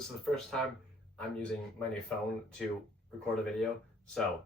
This is the first time I'm using my new phone to record a video, so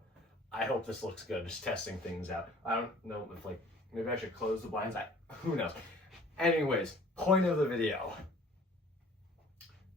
I hope this looks good, just testing things out. I don't know if maybe I should close the blinds, who knows. Anyways, point of the video.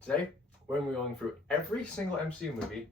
Today, we're going to be going through every single MCU movie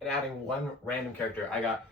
and adding one random character. I got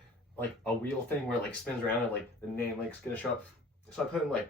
a wheel thing where it spins around and the name is gonna show up. So I put in I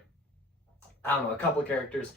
don't know, a couple of characters,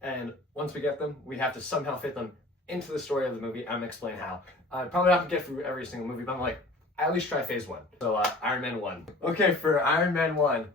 and once we get them, we have to somehow fit them into the story of the movie. I'm gonna explain how. Probably not gonna get through every single movie, but I'm at least try phase 1. So Iron Man 1. Okay, for Iron Man 1,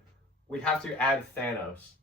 we have to add Thanos.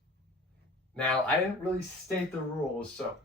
Now, I didn't really state the rules, so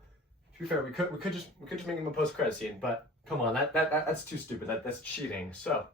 to be fair, we could just make him a post-credit scene, but come on, that's too stupid. That's cheating. So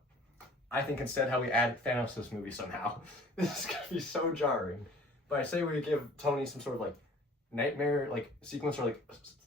I think instead how we add Thanos to this movie somehow. This is gonna be so jarring. But I say we give Tony some sort of nightmare sequence or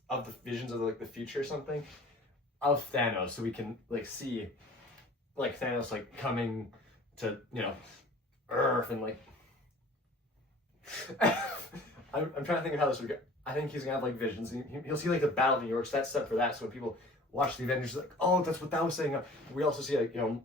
of the visions of the future or something of Thanos, so we can see Thanos coming to Earth and I'm trying to think of how this would go. I think he's gonna have visions. He'll see the Battle of New York. So that's set for that. So when people watch the Avengers, oh, that's what that was saying. We also see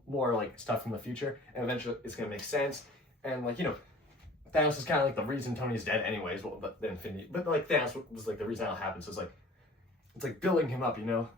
more stuff from the future, and eventually it's gonna make sense. And Thanos is kind of the reason Tony's dead, anyways. Well, but the Infinity, but Thanos was the reason how it happened. So it's building him up. Him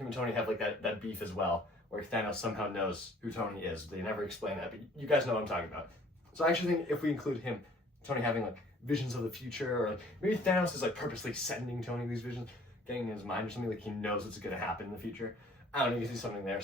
and Tony have that beef as well, where Thanos somehow knows who Tony is. They never explain that, but you guys know what I'm talking about. So I actually think if we include him, Tony having visions of the future, or maybe Thanos is purposely sending Tony these visions, getting in his mind or something, he knows what's gonna happen in the future. I don't know, you can see something there.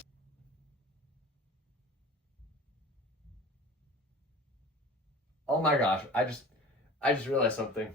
Oh my gosh, I just realized something.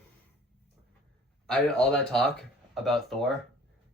I did all that talk about Thor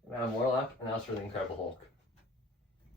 and Adam Warlock, and that was for the Incredible Hulk.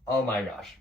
Oh my gosh.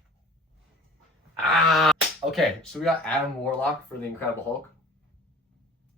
Okay, so we got Adam Warlock for the Incredible Hulk,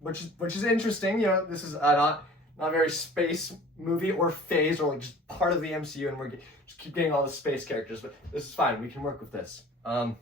which is interesting. This is not a very space movie or phase or just part of the MCU, and we're just keep getting all the space characters, but this is fine. We can work with this. Okay,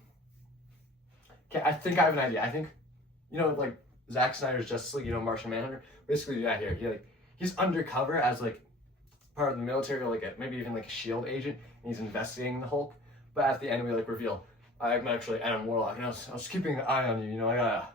I think I have an idea. I think, Zack Snyder's Justice League, Martian Manhunter. Basically do that here. He's undercover as part of the military, or maybe even a SHIELD agent, and he's investigating the Hulk. But at the end we reveal I'm actually Adam Warlock, and I was keeping an eye on you. I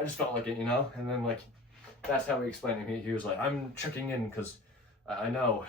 just felt like it, and then that's how we explained him. He was I'm checking in because I know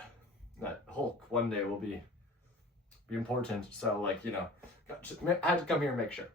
that Hulk one day will be important. So I had to come here and make sure.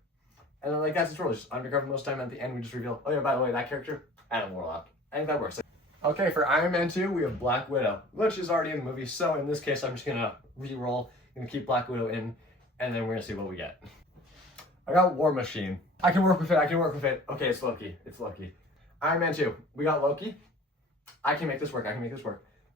And then that's his role, just undercover most of the time. At the end we just reveal, oh yeah, by the way, that character, Adam Warlock. I think that works. Okay, for Iron Man 2, we have Black Widow, which is already in the movie. So in this case, I'm just gonna re-roll, gonna keep Black Widow in, and then we're gonna see what we get. I got War Machine. I can work with it. Okay, it's Loki. Iron Man 2, we got Loki. I can make this work.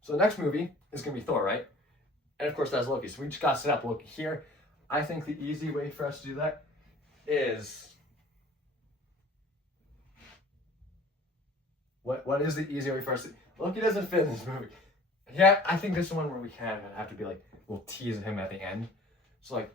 So the next movie is gonna be Thor, right? And of course that's Loki. So we just gotta set up Loki here. I think the easy way for us to do that is... What is the easy way for us to... Loki doesn't fit in this movie. Yeah, I think this is one where we kind of have to be we'll tease him at the end. So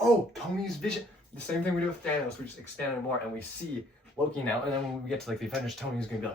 oh, Tony's vision. The same thing we do with Thanos, we just expand it more and we see Loki now, and then when we get to the Avengers, Tony's gonna be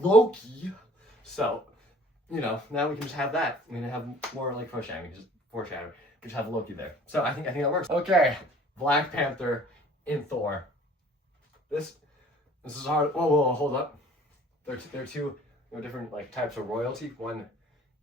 Loki. So, now we can just have that. We can have more foreshadowing. We can just have Loki there. So I think that works. Okay, Black Panther in Thor. This is hard. Whoa, hold up. There are two different types of royalty. One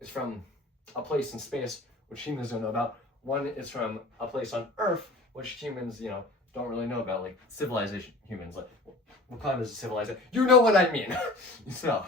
is from a place in space, which humans don't know about. One is from a place on Earth, which humans, don't really know about, civilization humans. Wakanda is a civilization. You know what I mean. So,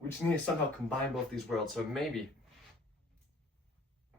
we just need to somehow combine both these worlds. So maybe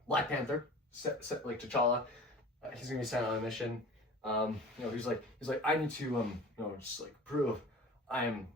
Black Panther, T'Challa, he's gonna be sent on a mission. He's like, I need to, just prove I am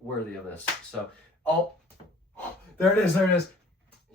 worthy of this. So, there it is.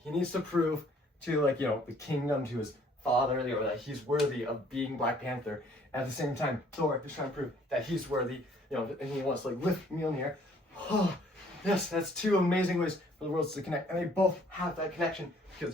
He needs to prove to the kingdom, to his father, that he's worthy of being Black Panther. At the same time, Thor is trying to prove that he's worthy, and he wants to lift Mjolnir. Oh, yes, that's two amazing ways for the worlds to connect, and they both have that connection because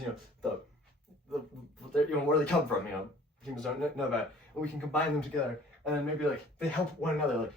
where they come from, humans don't know about it, and we can combine them together, and then maybe they help one another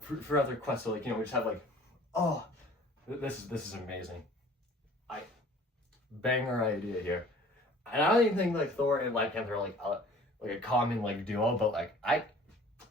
for other quests. So we just have oh, this is amazing. banger idea here. And I don't even think like Thor and Black Panther are like a common like duo, but like I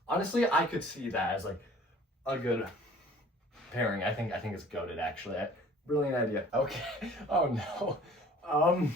honestly I could see that as like a good pairing. I think it's goated actually. Brilliant idea. Okay. Oh no.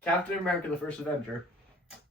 Captain America: The First Avenger.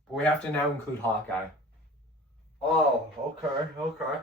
But we have to now include Hawkeye. Oh, okay.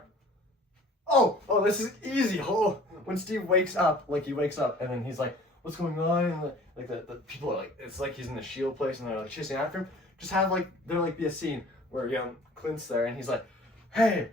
Oh, this is easy. Oh, when Steve wakes up, like he wakes up and then he's like, "What's going on?" And like the people are like, it's like he's in the shield place and they're like chasing after him. Just have like there like be a scene where Clint's there and he's like, "Hey,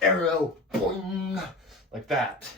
arrow, boing," like that,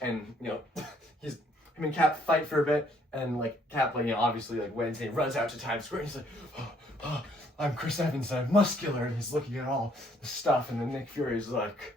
and him and Cap fight for a bit, and like Cap, like obviously like Wednesday runs out to Times Square. And he's like, oh, "I'm Chris Evans, I'm muscular," and he's looking at all the stuff, and then Nick Fury's like,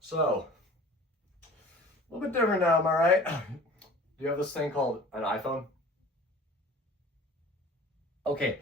"So, a little bit different now, am I right? Do you have this thing called an iPhone?" Okay.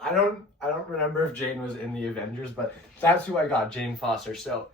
I don't remember if Jane was in the Avengers, but that's who I got, Jane Foster. So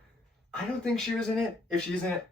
I don't think she was in it. If she's in it,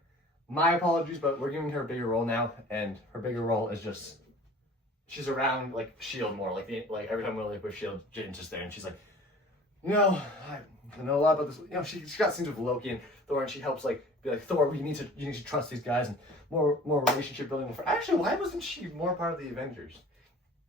my apologies, but we're giving her a bigger role now, and her bigger role is just she's around like Shield more. Like every time we're like with Shield, Jane's just there, and she's like, I know a lot about this. She's got scenes with Loki and Thor, and she helps like be like, "Thor, you need to trust these guys," and more relationship building. Actually, why wasn't she more part of the Avengers?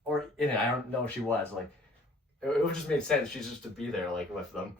Or in it? I don't know if she was like. It would just made sense. She's just to be there, like with them.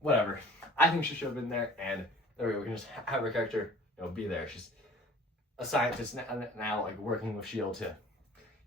Whatever. I think she should have been there, and there we go. We can just have her character, be there. She's a scientist now, like working with Shield to,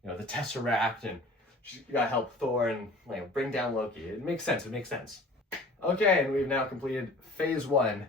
the Tesseract, and she's got to help Thor and bring down Loki. It makes sense. Okay, and we've now completed phase 1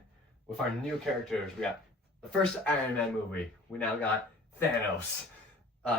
with our new characters. We got the first Iron Man movie. We now got Thanos,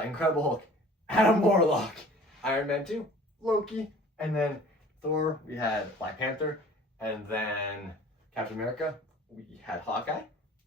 Incredible Hulk, Adam Warlock, Iron Man 2. Loki, and then Thor, we had Black Panther, and then Captain America, we had Hawkeye,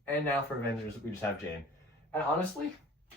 and now for Avengers, we just have Jane. And honestly,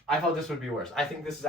I thought this would be worse. I think this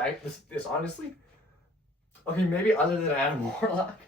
honestly, okay, maybe other than Adam Warlock,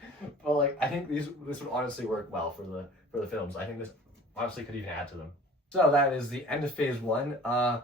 but I think this would honestly work well for the films. I think this honestly could even add to them. So that is the end of phase 1. I'm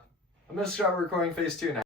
gonna start recording phase 2 now.